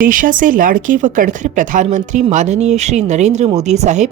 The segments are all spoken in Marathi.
देशाचे लाडके व कणखर प्रधानमंत्री माननीय श्री नरेंद्र मोदी साहेब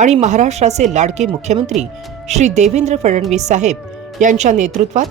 आणि महाराष्ट्राचे लाडके मुख्यमंत्री श्री देवेंद्र फडणवीस साहेब यांच्या नेतृत्वात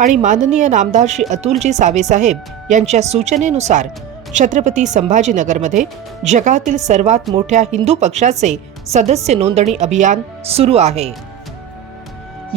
आणि माननीय नामदार श्री अतुलजी सावे साहेब यांच्या सूचनेनुसार छत्रपती संभाजीनगरमध्ये जगातील सर्वात मोठ्या हिंदू पक्षाचे सदस्य नोंदणी अभियान सुरू आहे।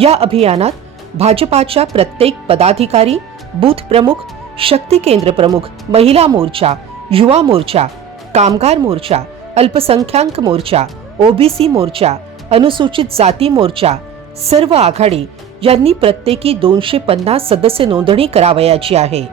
या अभियानात भाजपाच्या प्रत्येक पदाधिकारी, बूथ प्रमुख, शक्ती केंद्र प्रमुख, महिला मोर्चा, युवा मोर्चा, कामगार मोर्चा, अल्पसंख्याक मोर्चा, ओबीसी मोर्चा, अनुसूचित जाती मोर्चा, सर्व आघाडी यांनी प्रत्येकी 250 सदस्य नोंदणी करावयाची आहे।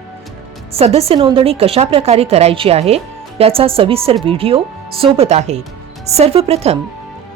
सदस्य नोंदणी कशा प्रकारे करायची आहे याचा सविस्तर व्हिडिओ सोबत आहे। सर्वप्रथम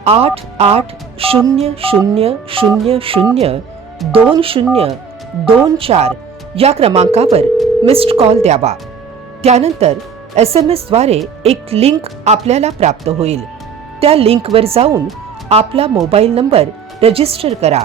8800002024 या क्रमांकावर मिस्ड कॉल द्यावा। त्यानंतर SMS द्वारे एक लिंक आपल्याला प्राप्त होईल। त्या लिंकवर जाऊन आपला मोबाईल नंबर रजिस्टर करा।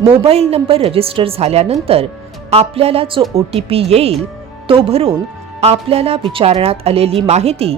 मोबाईल नंबर रजिस्टर झाल्यानंतर आपल्याला जो OTP येईल तो भरून आपल्याला विचारण्यात आलेली माहिती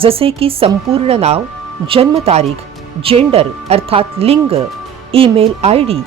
जसे की संपूर्ण नाव, जन्मतारीख, जेंडर अर्थात लिंग, ईमेल ID,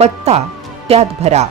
पत्ता त्यात भरा।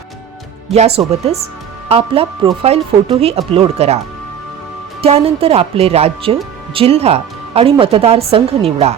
यासोबतच आपला प्रोफाईल फोटोही अपलोड करा। त्यानंतर आपले राज्य, जिल्हा आणि मतदारसंघ निवडा।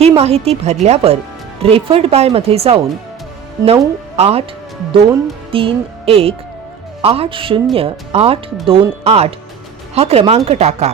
ही माहिती भरल्यावर रेफर्ड बाय मध्ये जाऊन 9823180828 हा क्रमांक टाका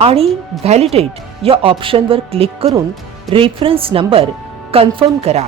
आणि व्हॅलिडेट या ऑप्शनवर क्लिक करून रेफरन्स नंबर कन्फर्म करा।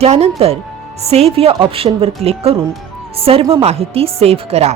त्यानंतर सेव्ह या ऑप्शनवर क्लिक करून सर्व माहिती सेव्ह करा।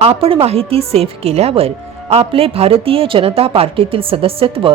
आपण माहिती सेव्ह केल्यावर आपले भारतीय जनता पार्टीतील सदस्यत्व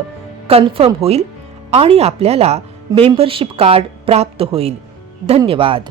कन्फर्म होईल आणि आपल्याला मेंबरशिप कार्ड प्राप्त होईल। धन्यवाद।